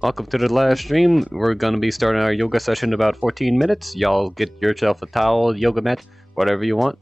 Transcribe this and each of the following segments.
Welcome to the live stream. We're going to be starting our yoga session in about 14 minutes. Y'all get yourself a towel, yoga mat, whatever you want,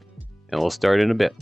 and we'll start in a bit.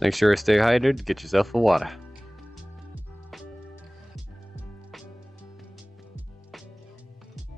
Make sure to stay hydrated, get yourself a water.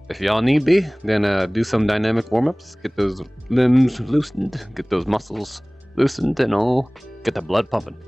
If y'all need be, then do some dynamic warm-ups, get those limbs loosened, get those muscles loosened, and all get the blood pumping.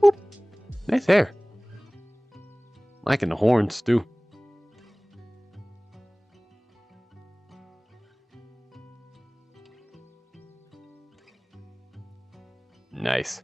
Whoop. Nice hair. Liking the horns too. Nice.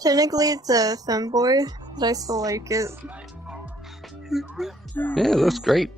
Technically, it's a femboy, but I still like it. Yeah, it looks great.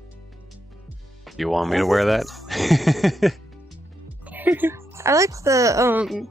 You want me to wear that? I like the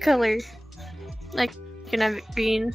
color, like you can have it green.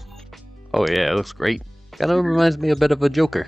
Oh yeah, it looks great. Kinda reminds me a bit of a Joker.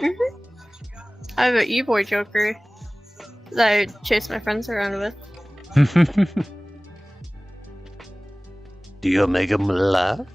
I have an E-boy Joker that I chase my friends around with. Do you make him laugh?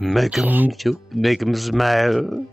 Make him joke, make him smile.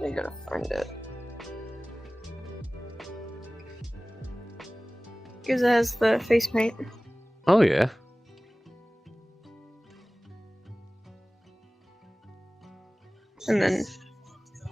I gotta find it. Because it has the face paint. Oh yeah. And then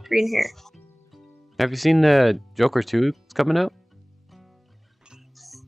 green hair. Have you seen the Joker 2 that's coming out?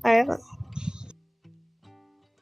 I haven't.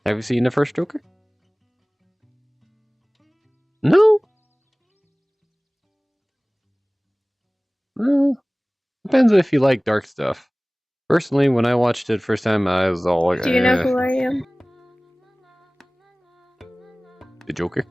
Have you seen the first Joker? No? Well, depends if you like dark stuff. Personally, when I watched it first time, I was all like, Do you know who I am? The Joker?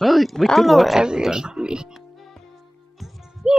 Well, we could watch it sometime.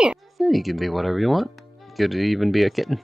Yeah. Yeah, you can be whatever you want. You could even be a kitten.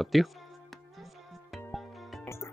Up to you.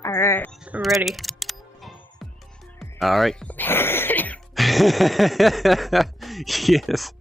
Alright, I'm ready. Alright. Yes.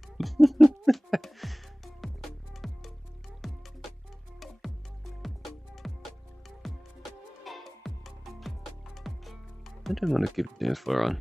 I don't want to keep the dance floor on.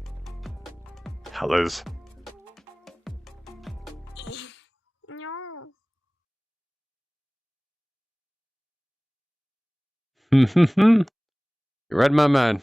Hellos. You read my mind.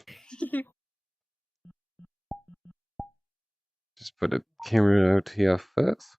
Just put a camera out here first.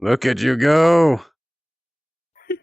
Look at you go! I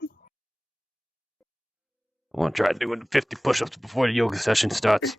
want to try doing 50 push-ups before the yoga session starts.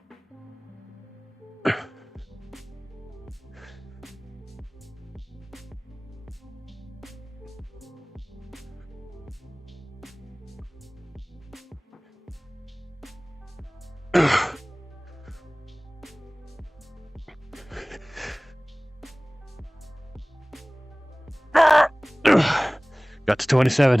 Got to 27.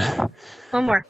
One more.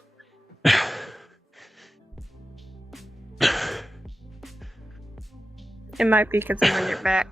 It might be because I'm on your back.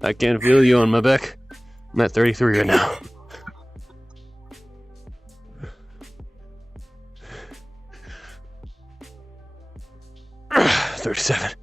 I can't feel you on my back. I'm at 33 right now. $37.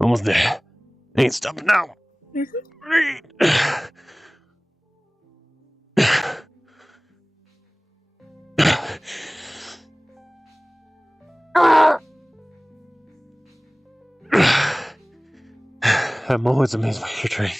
Almost there. Ain't stopping now. I'm always amazed by your training.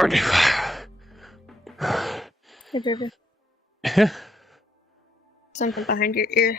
45. Hey, baby. Something behind your ear.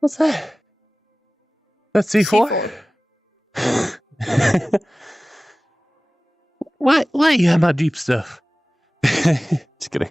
What's that? That's C4? Why you have my deep stuff? Just kidding.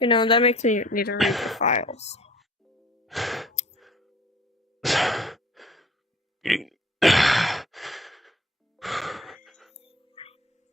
You know, that makes me need to read your files.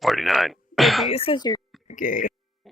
49. Maybe it says you're gay.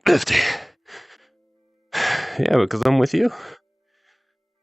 50. Yeah, because I'm with you.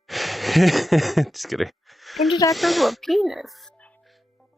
Just kidding. When did I grow a penis?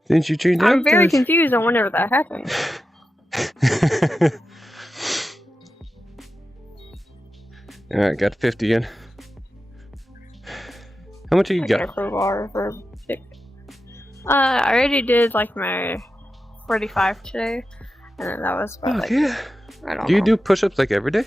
Didn't you change I'm very confused on whenever that happened. Alright, got 50 in. How much have you I got? got a crowbar for pick. I already did like my 45 today, and then that was about like, yeah. I don't know. Do you do push-ups like every day?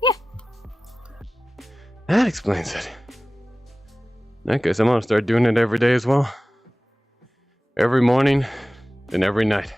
Yeah. That explains it. I guess I'm gonna start doing it every day as well. Every morning and every night.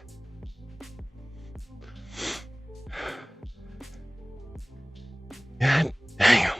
God damn.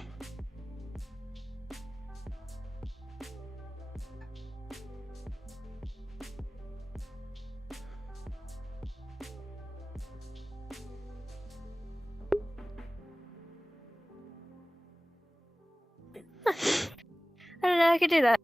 I don't know, I could do that.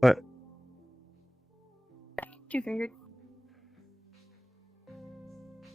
What? Two-fingered.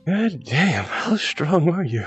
God damn, how strong are you?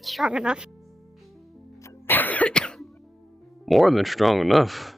Strong enough. More than strong enough.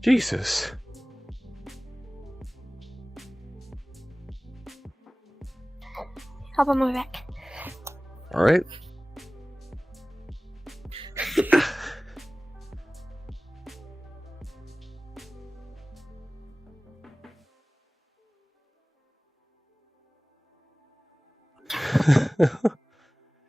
Jesus. Hop on my back. Alright.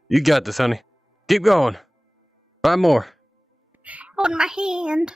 You got this, honey. Keep going. 5 more. Hold my hand.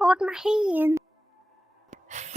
Hold my hand.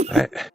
Alright.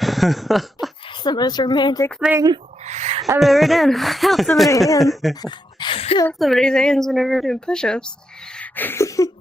It's the most romantic thing I've ever done. Held somebody's hands. Held somebody's hands whenever we're doing push-ups.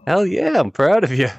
Hell yeah, I'm proud of you.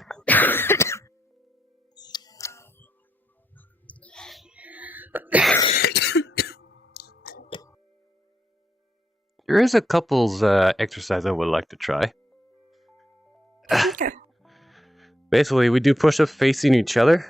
There is a couple's exercise I would like to try. Okay. Basically, we do push-ups facing each other.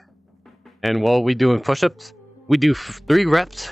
And while we doing push-ups, we do 3 reps.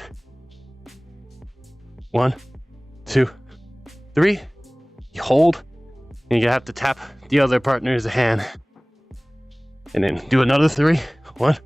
1, 2, 3. You hold, and you have to tap the other partner's hand. And then do another 3. 1,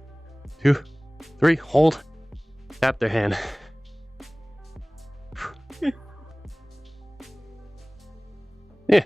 2, 3. Hold, tap their hand. Yeah.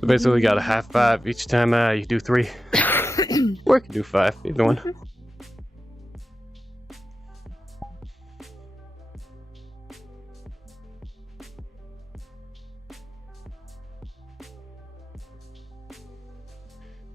So basically, you got a half 5 each time you do 3. Or you can do 5, either one.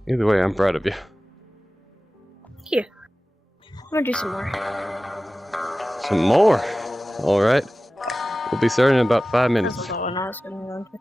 Either way, I'm proud of you. Here. I'm gonna do some more. Some more? Alright. We'll be starting in about 5 minutes. This is the one I was gonna go into.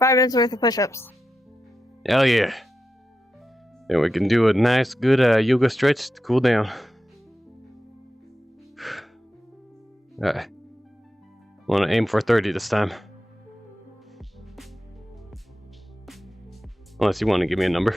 5 minutes worth of push-ups. Hell yeah. And we can do a nice, good yoga stretch to cool down. Alright. Want to aim for 30 this time. Unless you want to give me a number.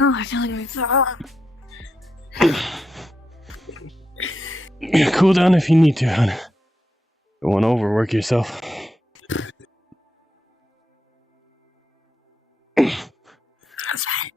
Oh, I feel like I'm so Cool down if you need to, hon. Don't want to overwork yourself. That's fine.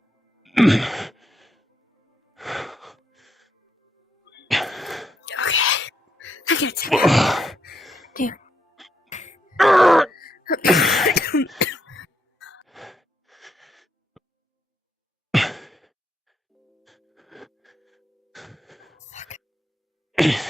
I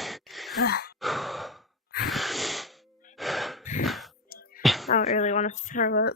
don't really want to throw up.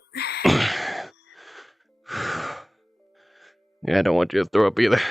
Yeah, I don't want you to throw up either.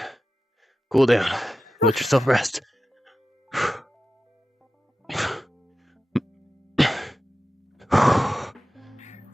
Cool down. Let yourself rest.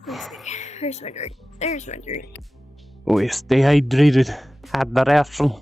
Let's see. Here's my drink. There's my drink. We stay hydrated. Had the ration.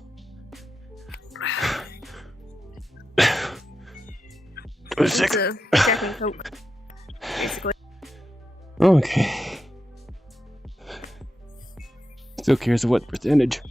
It's a Jack and Coke, basically. Okay. Still curious what percentage.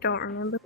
Don't remember.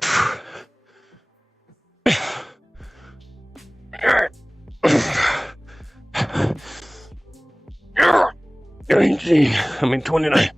29.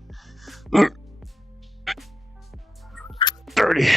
30.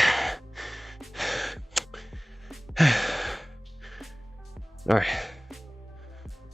Alright.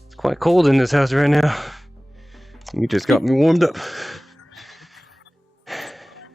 It's quite cold in this house right now. You just got me warmed up.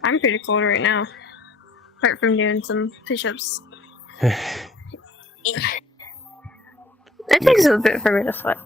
I'm pretty cold right now. Apart from doing some push-ups. It takes a bit for me to sweat.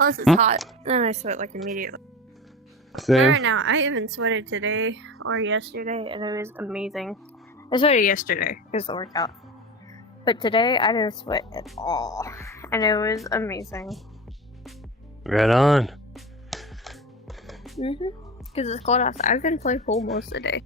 Unless it's hot, then I sweat like immediately. Same. Right now, I even sweated today or yesterday, and it was amazing. I sweated yesterday because the workout, but today I didn't sweat at all, and it was amazing. Right on. Because it's cold outside. I've been playing pool most of the day.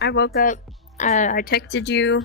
I woke up. I texted you.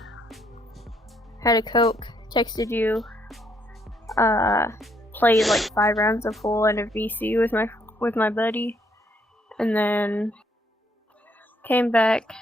Had a Coke. Texted you. Played like 5 rounds of pool and a VC with my buddy, and then came back.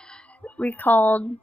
We called,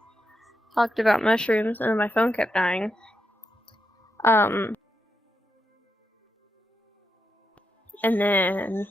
talked about mushrooms, and then my phone kept dying. And then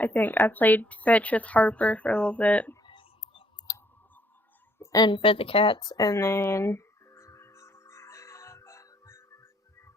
I think I played fetch with Harper for a little bit and fed the cats, and then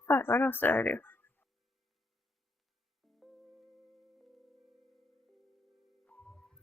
what else did I do?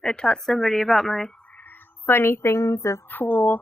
I taught somebody about my funny things of pool.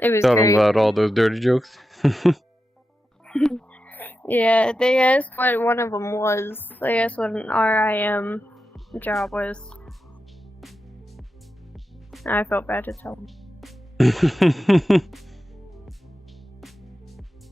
It was Taught them great. about all those dirty jokes. Yeah, they asked what one of them was. They asked what an RIM job was. And I felt bad to tell them.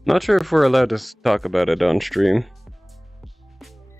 Not sure if we're allowed to talk about it on stream.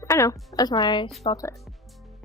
I know. That's my spell check.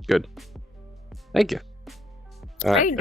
Good. Thank you. Alright,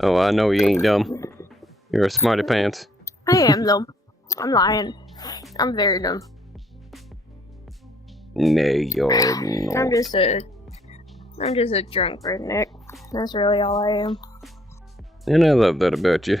oh, I know you ain't dumb. You're a smarty pants. I am though. I'm lying. I'm very dumb. Nay, you're not. I'm just a drunk redneck. That's really all I am. And I love that about you.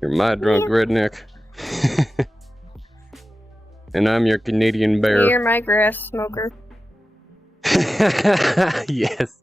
You're my drunk redneck. And I'm your Canadian bear. You're my grass smoker. Yes.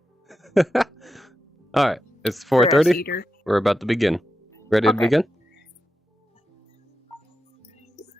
Alright, it's 4:30. We're about to begin. Ready to begin?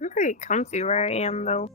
I'm pretty comfy where I am though.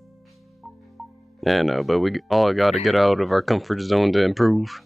I know, but we all gotta get out of our comfort zone to improve.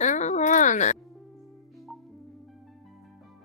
I don't wanna.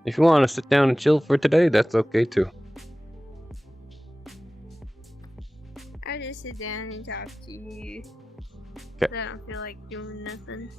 If you want to sit down and chill for today, that's okay too. I just sit down and talk to you. Okay. I don't feel like doing nothing.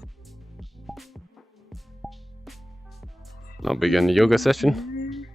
I'll begin the yoga session.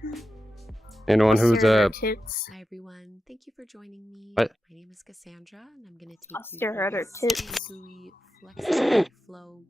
Anyone who's tits. Hi everyone, thank you for joining me. What? My name is Cassandra, and I'm going to take I'll you stare at her through tits. this gooey, flexible flow.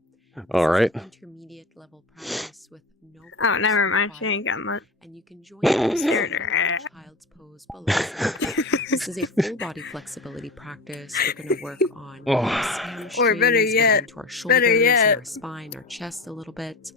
all right. Intermediate level practice with no. Oh, never mind. She required, ain't got much. And you can join us Stare in at her ass. child's pose below. This is a full body flexibility practice. We're going to work on Oh. hamstrings, Or better getting yet, into our shoulders, better yet. and our spine, our chest a little bit.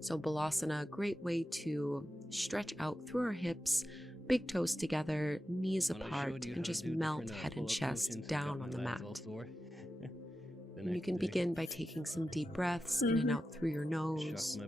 So Balasana, a great way to stretch out through our hips, big toes together, knees apart, and just melt head and chest down on the mat. And you can begin by taking some deep breaths in and out through your nose,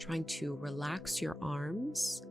trying to relax your arms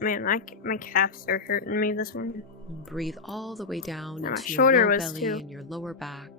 Man, my calves are hurting me this morning. Breathe all the way down And my into your shoulder low was belly too. and your lower back.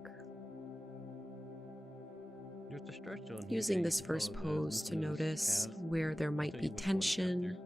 There's a stretch on here Using that this you first follow pose to those notice calves. where there I'll might tell be you which one's tension.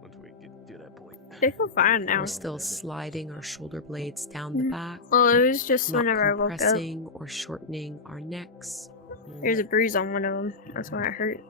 once we get to that point. They feel fine now. We're still sliding our shoulder blades down the back, Well, it was just not whenever I woke up. compressing or shortening our necks. There's a bruise on one of them. That's why it hurt.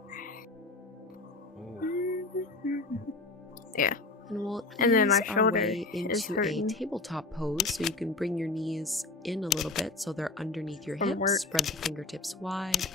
Yeah. And we'll And then my ease our shoulder way is into a hurting. tabletop pose, so you can bring your knees in a little bit so they're underneath your From hips. work. Spread the fingertips wide.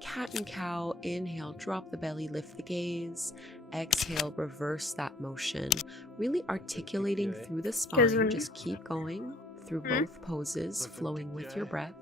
Cat and cow. Inhale, drop the belly, lift the gaze. Exhale, reverse that motion. Really articulating through the spine. when- Just keep going through both poses, flowing with your breath.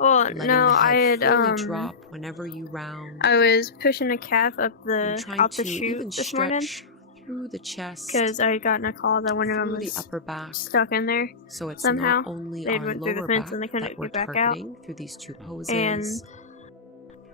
Well, Letting no, the I head had fully drop whenever you round. I was pushing a calf up And the trying out the to chute even this morning stretch through the chest, because I had gotten a call that one of them through the was upper back. stuck in there. So it's somehow. not only They'd our went through the lower fence back and they couldn't that we're get back out. targeting through these two poses.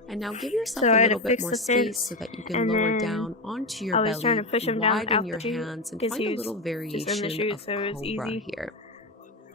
And now give yourself So I a had to little bit fix more the space fence, so that you can and lower then down onto your I was belly, trying to push him down widen out your the chute hands, and because find he a was little just in the variation chute, of so it was cobra easy. here.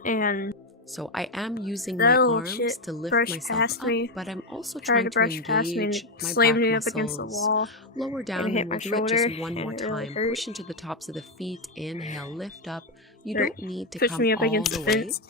And So I am using that my little arms shit to lift brushed myself past up, me, but I'm also tried to trying to brush past me engage and my slammed back me up against the muscles. wall. Lower down, hit and my we'll do it just shoulder, one more and it really time. hurt. Push into the tops of the feet. Inhale, lift up. You Or don't need to pushed come me up all against the the way. fence,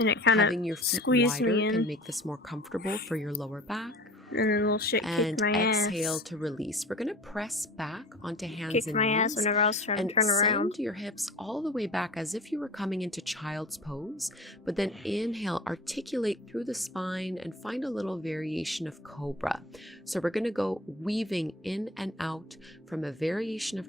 and it kind Having of your feet squeezed wider me can in, make this more comfortable for your lower back. and then little shit And kicked my exhale ass. to release. We're going to press back onto hands Kicked and my knees. ass whenever I was trying And to turn around. send your hips all the way back as if you were coming into child's pose. But then inhale, articulate through the spine, and find a little variation of cobra. So we're going to go weaving in and out from a variation of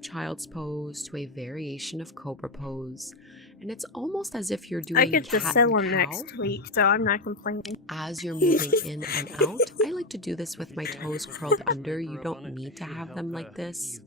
child's pose to a variation of cobra pose. And it's almost as if you're doing I get to cat sell and them cow. next week, so I'm not complaining. As you're moving in and out. I like to do this with my toes curled under. You don't need to have them like this.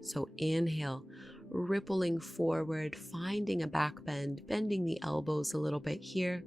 So inhale, rippling forward, finding a back bend, bending the elbows a little bit here.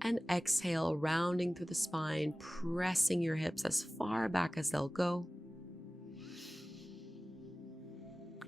And exhale, rounding through the spine, pressing your hips as far back as they'll go.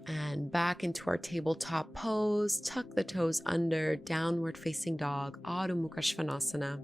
And back into our tabletop pose. Tuck the toes under, downward facing dog, Adho Mukha Svanasana.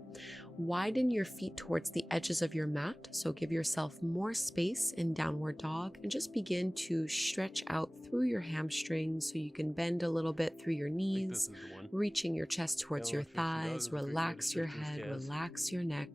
Widen your feet towards the edges of your mat, so give yourself more space in downward dog, and just begin to stretch out through your hamstrings so you can bend a little bit through your knees, reaching your chest towards your thighs. Relax your head, relax your neck.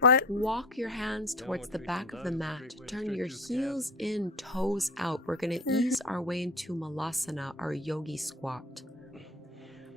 What? Walk your hands towards the back of the mat. Turn your heels in, toes out. We're going to ease our way into Malasana, our yogi squat.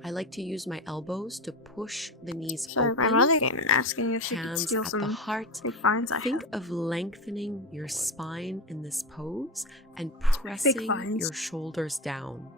I like to use my elbows to push the knees So open. my mother came in asking if she could Hands steal at the some heart. big finds I Think have. of lengthening your spine in this pose and pressing finds. your shoulders down.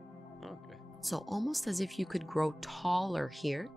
Okay. So almost as if you could grow taller here.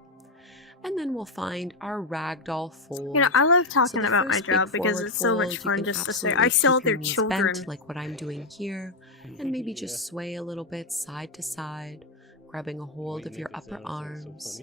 And then we'll find our ragdoll fold. You know, I love So talking the about my first big job because forward it's so much fold, you fun can just to say, absolutely I sell keep your their knees children. bent, like what I'm doing here, and maybe just sway a little bit side to side, grabbing a hold of your upper arms,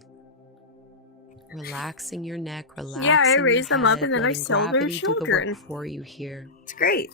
relaxing your neck, relaxing Yeah, I raise your them up head, and then I letting sell their gravity do the children. work for you here. It's great.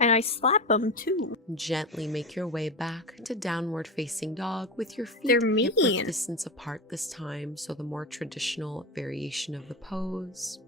And I slap them too. Gently make your way back to downward facing dog with your feet They're hip width mean. distance apart this time, so the more traditional variation of the pose.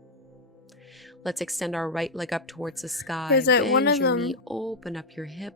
Let's extend our right leg up towards the sky. 'Cause at Bend one of your them- knee, open up your hip.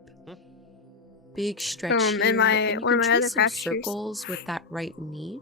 Big stretch and here. my- And you one can of my other trace some pastures. circles with that right knee.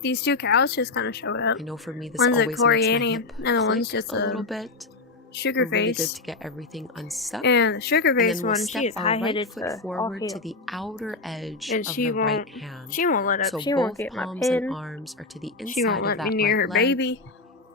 These two cows just kind of showed up. I know for me this One's a always makes my Coriani, hip and the one's click just a little a bit. sugar But really good face. to get everything unstuck. And the sugar And then face we'll one, step she is our high-headed right foot to all forward to hell. the outer edge And of she the right won't. hand. She won't let up. So she won't both get my palms and pen. arms are to the inside She won't of let that me near right her leg. baby.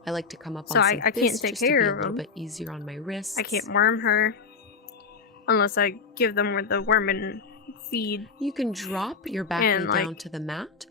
I like to come up So on I some can't fists take just to care be a of little them. bit easier on my wrists. I can't worm her unless I give them with the worming feed. You can drop your back And, knee down like, to the mat,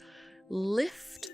lift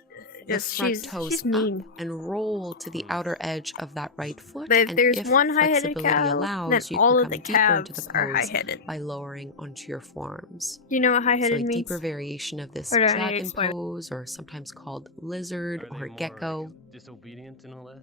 the Just front toes she's mean. up, and roll to the outer edge of that right foot. But if and there's if one high-headed flexibility cow, allows, then you all can of the come deeper into the calves are pose high-headed. by lowering onto your forearms. Do you know what So high-headed a means? deeper variation of this Or do I need to dragon explain it? pose, or sometimes called lizard or gecko. Disobedient and all that.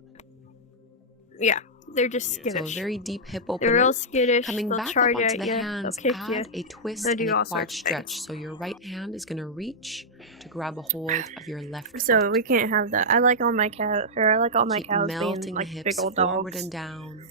Yeah, They're just So a skittish. very deep hip They're opener. real skittish. Coming They'll back up charge onto at the you. They'll hands, kick you. add a twist They'll and do a all quad sorts of things. stretch. So your right hand is going to reach to grab a hold of your left So foot. we can't have that. I like all my cows Keep being melting the like hips big old forward dogs. and down.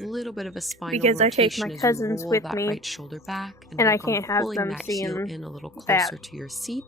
A little bit of a spinal Because I take my rotation as cousins you roll with that me, right shoulder back and and I work on can't have pulling them that heel seeing in a little that. closer to your seat.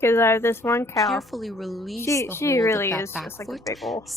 Because I have this one cow. Carefully release the She hold really of is that back just like a foot. big old dog.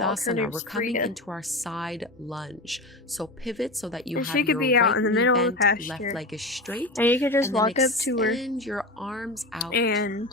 Her Skandasana, name's we're coming Frida. into our side lunge. So pivot so that you And have she could your be out right in the knee middle of the bent, pasture. left leg is straight, And you can just and then walk up to her, extend your arms out. and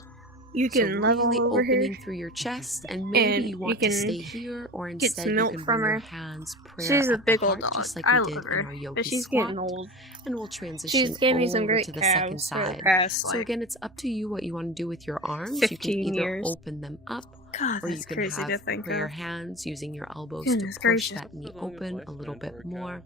you So can level really over opening her, through your chest, and maybe and you want to stay here, or get instead some you milk can from bring your her. hands prayer She's a at big the old heart, dog. just like I we love did in her, our yogi but she's squat. getting old. And we'll transition She's gave me some over great to the calves second for the side. past, So again, it's up to you what you want to do with your arms. You can 15 either years. open them up, God, or you that's can crazy to have think prayer of. hands using your elbows Goodness to push gracious. that knee open a little bit more.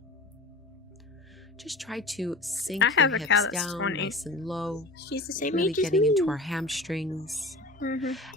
Just try to sink I have your a cow hips that's down 20. nice and low, She's the same really age as getting me. into our hamstrings.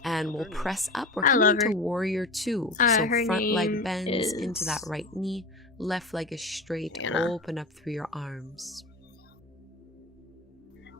And we'll press up. We're I coming love into her. warrior two. So Her front leg name bends into that is right knee, left leg is straight, Anna. open up through your arms.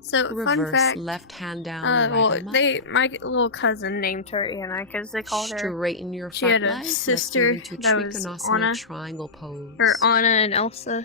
So, fun Reverse, fact, left hand down, right arm up. my little cousin named her Anna because they called her. Straighten your She front had a leg. sister Let's move into that was Trikonasana, Anna, triangle pose. or Anna and Elsa.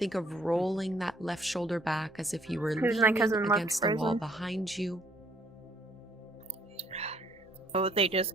Think of rolling that left shoulder back as if you were Because my leaning cousin loved against the wall Frozen. behind you. So they just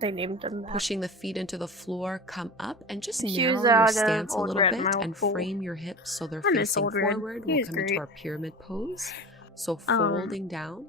they named them that. Pushing the feet into the floor, come up and just She narrow was your out of stance a Old little Red, bit my old and pool. frame your hips so they're I miss facing Old Red. forward. He We'll was come into great. our pyramid pose. So folding down.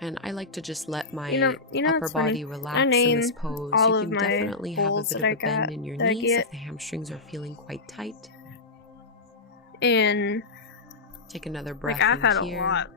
And I like to just let my upper what's body funny? relax I in name this pose. all You of can my definitely have a pulls bit that of a bend in your that I knees get. if the hamstrings are feeling quite tight. And Take another breath I've in had here. a lot.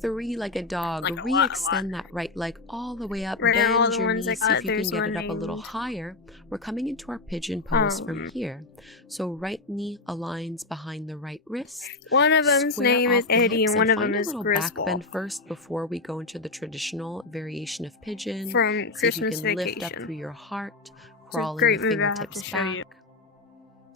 Three-legged dog. Like a Re-extend that right leg all the way up. Right now, all Bend the your ones I knees. See got, if you can there's get one it up a little named- higher. We're coming into our pigeon pose from here. So right knee aligns behind the right wrist. One of them's Square name off is the Eddie, hips and one of them find a is little back Griswold. bend first before we go into the traditional variation of pigeon. From See if you Christmas can lift up Vacation. through your heart, It's a crawling great the movie, I have fingertips to show back. you.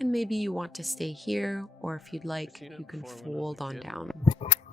And maybe you want to stay here, or if you'd like, you can fold on down.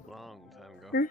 Long time Hmm? ago.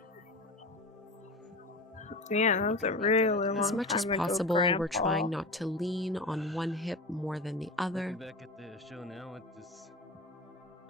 Yeah, that was a really long As much as time ago, possible, we're Grandpa. trying not to lean on one hip more than the other. Looking back at the show now, I just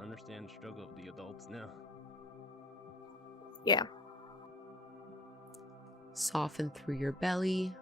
understand the struggle of the adults now. Yeah. Soften through your belly,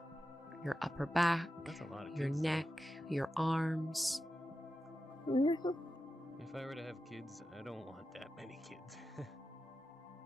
your upper back, That's a lot of your kids, though. neck, your arms. If I were to have kids, I don't want that many kids.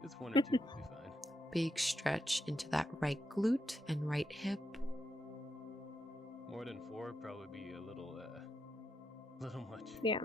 Just one or two would be fine. Big stretch into that right glute and right hip. More than four would probably be a little much. Yeah.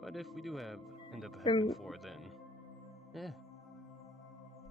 But if we do end up having four, then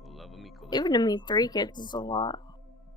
we'll love them equally. Even to me, 3 kids is a lot.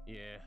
Yeah.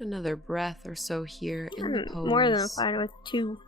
Another breath or so here in the pose. More than fine with 2.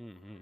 Mm-hmm.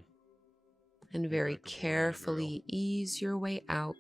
And very carefully ease your way out.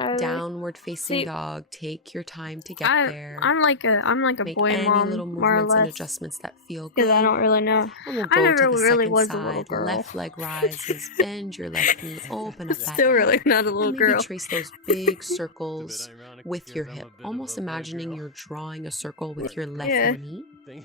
I Downward facing See, dog. Take your time to get there. I'm like a Make boy any mom, little more or movements and less. adjustments that feel good. Because I don't really know. And we'll I go never to the really second was a side. little girl. Left leg rises. Bend your left knee. Open up that Still really hip. not a little And maybe girl. trace those big circles It's a bit ironic with your because I'm hip. a bit of Almost a boy imagining girl. you're drawing a circle with your left Yeah. knee. Thing.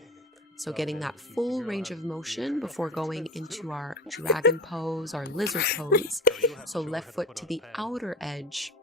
So Oh, getting man, that to teach the full girl range how of to be a motion girl. before going That's into true. our dragon pose, our lizard pose. You'll have to So show her left how to foot put to on the pants. outer edge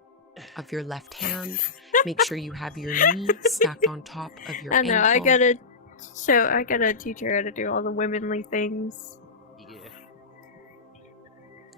of your left hand. Make sure you have your knee stacked on top of your I know, ankle. I gotta teach her how to do all the womanly things. Yeah.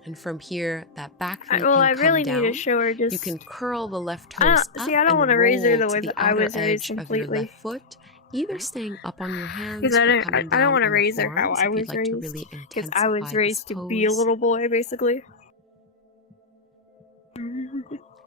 And from here, that back knee Well, I can come really down. need to show her just... You can curl the left I don't- toes up see, I don't and wanna raise her the roll way to that the I outer was raised edge of your completely. left foot, either staying up on your hands Because or I coming don't down want to on the raise her how forearms I if was you'd like raised. to really Because I was intensify raised this to be a pose. little boy, basically.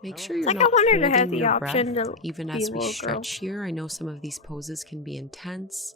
Make sure you're Like, I not want her to have holding the your option breath, to even be as a we little stretch here. I know some of these poses can be intense.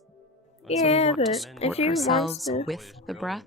Yeah, so we want to but support if she wants ourselves to... with the breath.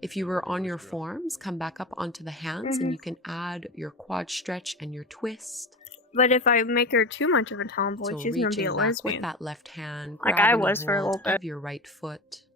If you were on your forms, come back up onto the hands and you can add your quad stretch and your twist. But if I make her too much of a tomboy, So she's gonna be reaching a back with lesbian. that left hand, Like I grabbing was a for a hold little bit. of your right foot.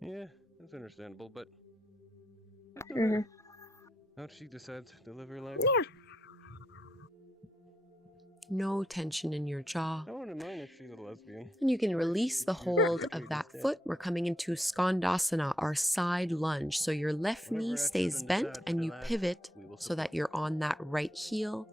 Yeah, that's understandable, but Mhm. how'd she decide to live her life? Yeah. No tension in your jaw. I wouldn't mind if she's a lesbian. And you can release the hold of Treat that instead. foot. We're coming into Skandasana, our side lunge. So your left knee Whatever I stays shouldn't bent decide for and the you last, pivot we will so that support. you're on that right heel.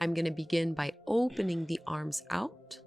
I'm going to begin by opening the arms out.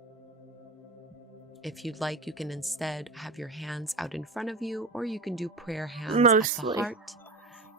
If you'd like, you can instead have your hands out in front of you, or you can do prayer hands at the Mostly. heart,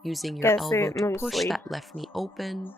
using your Gotta say elbow it to push mostly. that left knee open.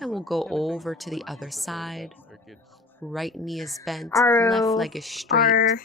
And we'll go Everything over to the would other be supported side. by our kids. Right knee is bent, left RO, leg is straight. R,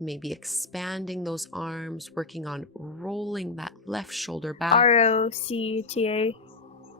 Maybe expanding those arms, working on rolling that left shoulder back. ROCTA.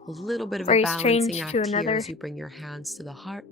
A little bit of a Race balancing change act to here another. as you bring your hands to the heart.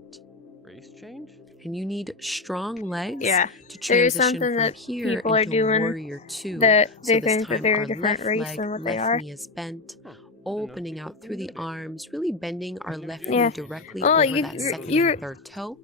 Race change? And you need strong legs Yeah. to There is transition something from that here people are into doing Warrior 2. that So they this think that time they're our a different left race leg, than what they left are. knee is bent, Huh. opening out through the arms, really bending our left knee Yeah. directly Oh, over you- that second you're- and third toe.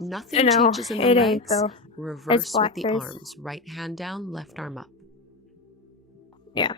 You Nothing know, changes in the it ain't legs. though. Reverse with the blackface. arms. Right hand down, left arm up. Yeah.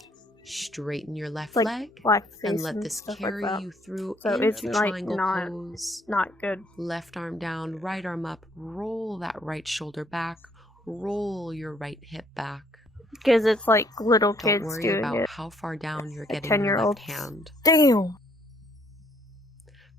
Straighten your left Like leg blackface and let this stuff carry like that. you through So into it's like triangle pose. not good. Left arm down, right arm up. Roll that right shoulder back. Roll your right hip back. Because it's like little Don't kids worry doing about it. how far down you're Like getting your left 10-year-olds. hand. Damn.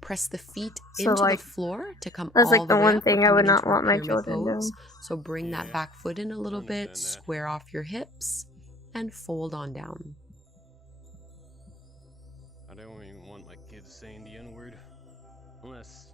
Press the feet So, into like, the floor to come that's all like the the way one up. We're thing I would coming not into our want my pyramid children doing. pose. So bring that Yeah. back foot in a little bit, Understand that. square off your hips, and fold on down. I don't even want my kids saying the N-word. Unless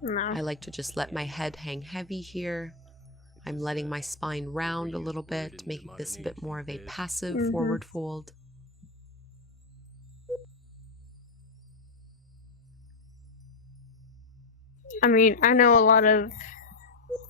No. I like to just let my head hang heavy here. I'm letting my spine round a little bit, making this a bit more of a passive Mhm. forward fold. I mean, I know a lot of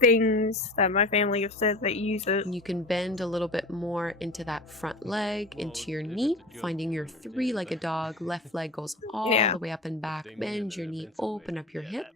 things that my family have said that use it. And you can bend a little bit more into that front leg, into your knee, finding your three-legged dog. Left leg goes all Yeah. the way up and back. Bend your knee, open up your hip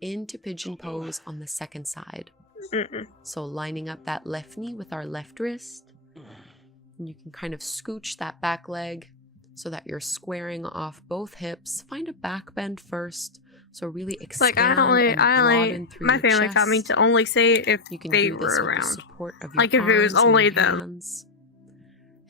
into pigeon pose on the second side. Mm-mm. So lining up that left knee with our left wrist. And you can kind of scooch that back leg so that you're squaring off both hips. Find a back bend first. So really expand Like and broaden through my your family chest. taught me to only say it if You can they do were this with the around. support of your Like if it was arms and only your them. hands.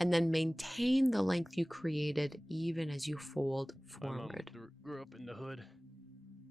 And then maintain the length you created even as you fold my mom forward. grew up in the hood,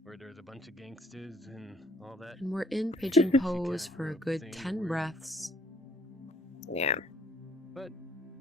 where there's a bunch of gangsters and all that. And we're in pigeon She pose kinda for grew a up good saying the 10 word. breaths. Yeah. But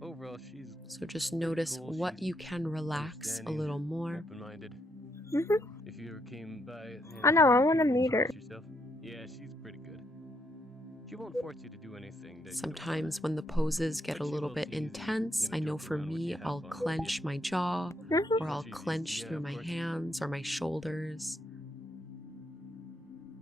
overall, she's So just pretty notice cool. what She's you can relax a understanding, little more. open-minded. Mhm. If you ever came by, and I know, I wanna meet her. introduce yourself. Yeah, she's pretty good. She won't force you to do anything that you don't Sometimes when the poses get a But she little will bit tease and, intense, I know joke for around with me, you, have I'll fun. clench my jaw, Mhm. or I'll She's clench easy, yeah, through of my course. hands or my shoulders.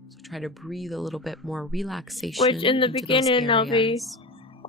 So try to breathe a little bit more relaxation Which in the into beginning those areas.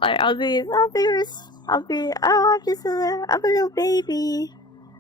I'll be I'm a little baby.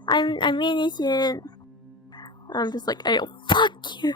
I'm innocent. I'm just like, hey, fuck you.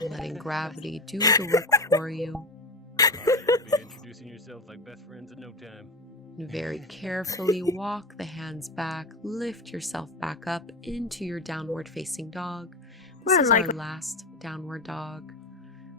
Letting gravity do the work for you. You'll be introducing yourself like best friends in no time. And very carefully walk the hands back, lift yourself back up into your downward facing dog. This Man, is our like- last downward dog.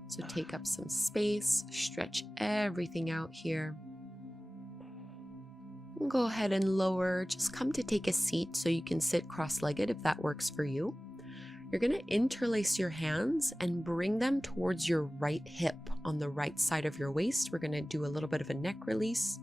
So take up some space, stretch everything out here. And go ahead and lower, just come to take a seat so you can sit cross-legged if that works for you. You're going to interlace your hands and bring them towards your right hip on the right side of your waist. We're going to do a little bit of a neck release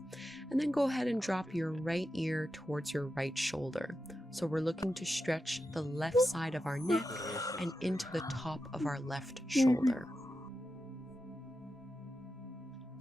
and then go ahead and drop your right ear towards your right shoulder. So we're looking to stretch the left side of our neck and into the top of our left shoulder.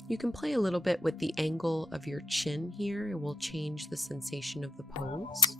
You can play a little bit with the angle of your chin here. It will change the sensation of the pose.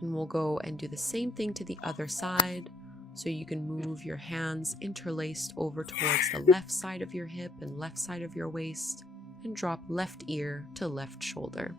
And we'll go and do the same thing to the other side. So you can move your hands interlaced over towards the left side of your hip and left side of your waist. and drop left ear to left shoulder.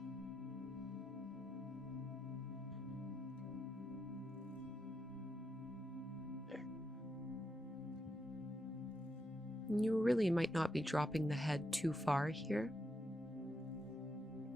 You really might not be dropping the head too far here.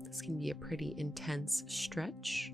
This can be a pretty intense stretch.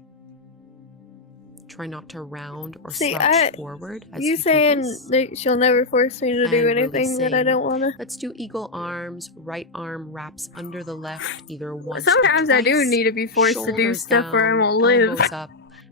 Try not to round or slouch forward as you saying that she'll never force me to do anything that I don't want to. Let's do eagle arms. Right arm wraps under the left, either once Sometimes or twice. I do need to be forced to do stuff where I won't live. Elbows up,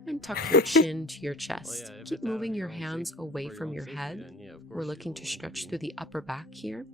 and tuck your chin to your chest. Keep moving your hands away from your head. We're looking to stretch through the upper back here.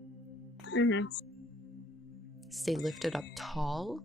Stay lifted up tall.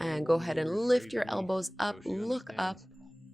And go ahead and lift your elbows up, look up,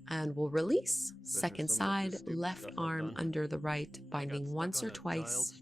and we'll release. Second side, left arm under the right, binding once or twice.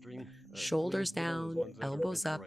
Shoulders down, elbows up,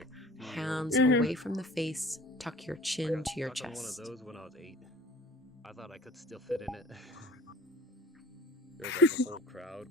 hands away from the face, tuck your chin to your chest. I thought I could still fit in it.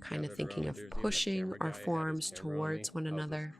Kind of thinking of pushing our forearms towards one another.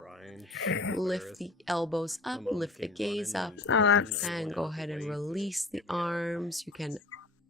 Lift the elbows up, lift the gaze up, and go ahead and release the arms. You can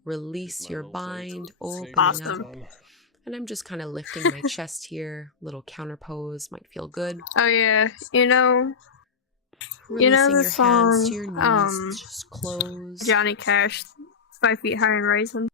release your bind, opening up. And I'm just kind of lifting my chest here. Little counter pose might feel good. Oh yeah, Releasing the your song, hands to your knees, just close. Johnny Cash, 5 feet high and rising.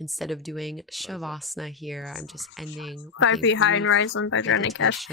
Instead of doing Shavasana here, I'm just ending 5 feet high and rising by Johnny Cash.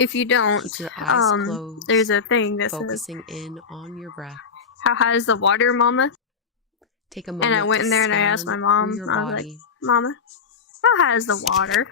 If you don't, keep your eyes closed, there's a thing that focusing in on your breath. How high is the water, Mama? Take a moment. And I went in there and I asked my mom, I was like, Mama, how high is the water?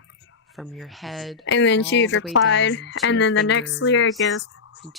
From your head. And then she replied, and then the next lyric is,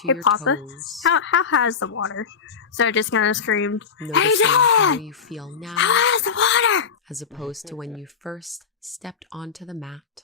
hey Papa, how high is the water? So I just kind of screamed, Noticing hey Dad! How you feel now, how high is the water? As opposed to when you first stepped onto the mat.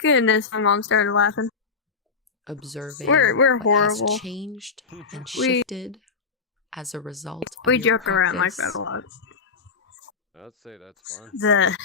Goodness, my mom started laughing. Observing we're what horrible. has changed and shifted as a result of We your joke around like practice. that a lot. I'd say that's fine.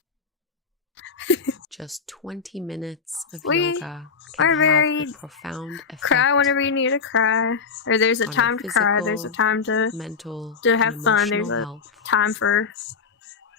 Just 20 minutes of We yoga are can very have a profound effect. Cry whenever you need to cry. Or there's a on time our to cry. There's a physical, time to mental, have and fun. There's emotional a health. time for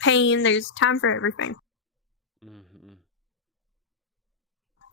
pain. There's time for everything.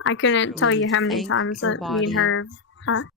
I couldn't tell you how many Thank times your that me and her.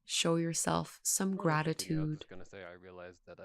Show yourself some gratitude. I was gonna say, I realized that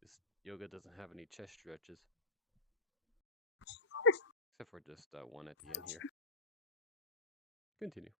this yoga doesn't have any chest stretches, except for just one at the end here. Continue.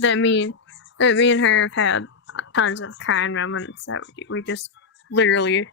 That me and her have had tons of crying moments that we just literally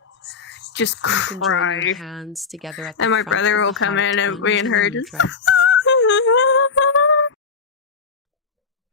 just You can join cry. your hands together at the And my front brother of will the come heart, in and me and plunge her in the just mudra.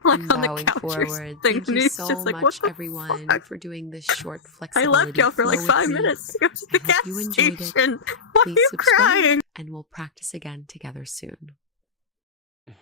like And on the bowing couch or forward. something. Thank And you he's so just like, much, what the everyone, fuck? for doing this short I flexibility left y'all for like flow 5 with me. minutes to go to the I gas hope you enjoyed it. station. Why are Please you subscribe, crying? and we'll practice again together soon.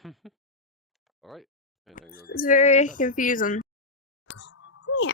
All right. It's very confusing. Yeah.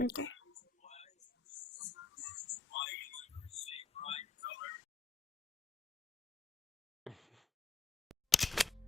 Okay.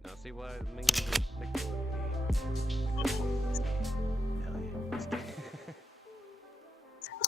Now see what I mean?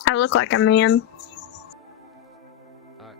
I look like a man. Alright.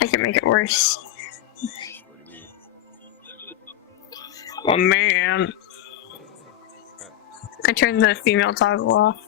I can make it worse. What do you mean? Oh man. I turned the female toggle off.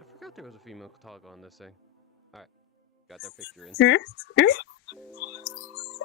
I forgot there was a female toggle on this thing. Alright. Got their picture in.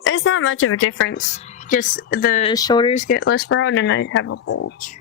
It's not much of a difference. Just the shoulders get less broad and I have a bulge.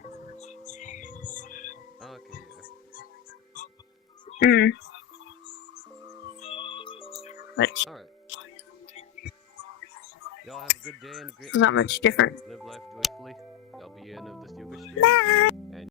Okay, yeah. But Alright. Y'all have a good day and a great it's not much different. Live life joyfully. That'll be the end of this yoga stream.